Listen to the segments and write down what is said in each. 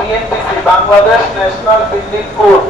BNPC Bangladesh national building code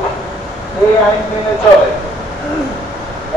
এই আইন মেনে চলে।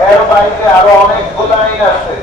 এর বাইরে আরো অনেকগুলো আইন আছে,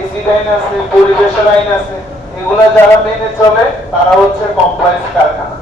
এসিড আইন আছে, পরিবেশের আইন আছে। এগুলা যারা মেনে চলে তারা হচ্ছে কমপ্লায়েন্স কারখানা।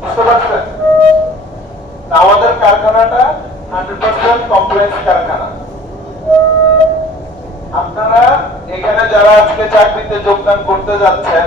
বুঝতে পারছেন? আমাদের কারখানাটা 100% কমপ্লায়েন্স কারখানা। আপনারা এখানে যারা আজকে চাকরিতে যোগদান করতে যাচ্ছেন,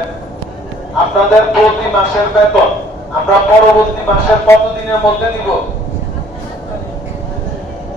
আপনাদের প্রতি মাসের বেতন আমরা পরবর্তী মাসের কত দিনের মধ্যে দিব?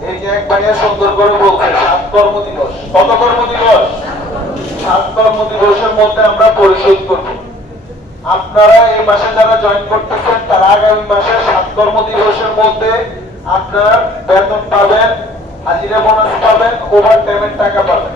এই যে এক ভাইয়া সুন্দর করে বলছে 7 কর্মদিবস। কত কর্মদিবস? 7 কর্মদিবসের মধ্যে আমরা পরিশোধ করব। আপনারা এই মাসে যারা জয়েন করতেছেন তারা আগামী মাসে 7 কর্মদিবসের মধ্যে আপনার বেতন পাবেন, হাজিরা বোনাস পাবেন, ওভারটাইমের টাকা পাবেন।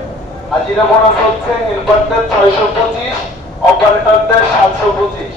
হাজিরা বোনাস হচ্ছে হেল্পারদের 625, অপারেটরদের 725।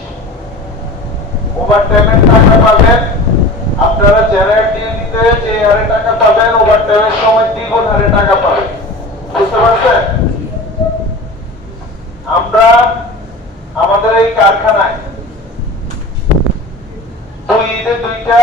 ওভারটাইমের টাকা পাবেন, আপনারা জেনারেল ডিউটিতে যে হারে টাকা পাবেন ওভারটাইমের সময় দ্বিগুণ হারে টাকা পাবেন। বুঝতে পারছেন? আমরা আমাদের এই কারখানায় দুই ঈদে 2টা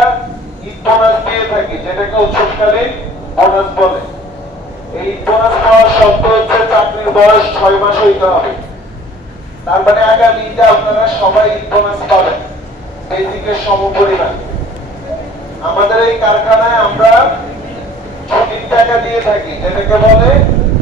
ঈদ বোনাস দিয়ে থাকি, যেটাকে উৎসবকালীন বোনাস বলে। এই বোনাস পাওয়ার শর্ত হচ্ছে চাকরির বয়স 6 মাস হইতে হবে। তার মানে আগামী ঈদে আপনারা সবাই ঈদ বোনাস পাবেন, বেসিকের সমপরিমাণ। আমাদের এই কারখানায় আমরা ছুটির টাকা দিয়ে থাকি, যেটাকে বলে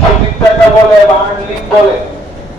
ছুটির টাকা বলে বা আর্নলিং বলে,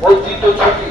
অর্জিত ছুটি।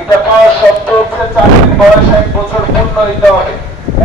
এটা পাওয়ার শর্ত হচ্ছে চাকরির বয়স 1 বছর পূর্ণ হইতে হবে।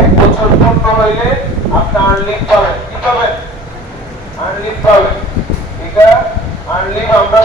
1 বছর পূর্ণ হইলে আপনি আর্নলিং পাবেন। কি পাবেন? আর্নলিং পাবেন। এটা আর্নলিং আমরা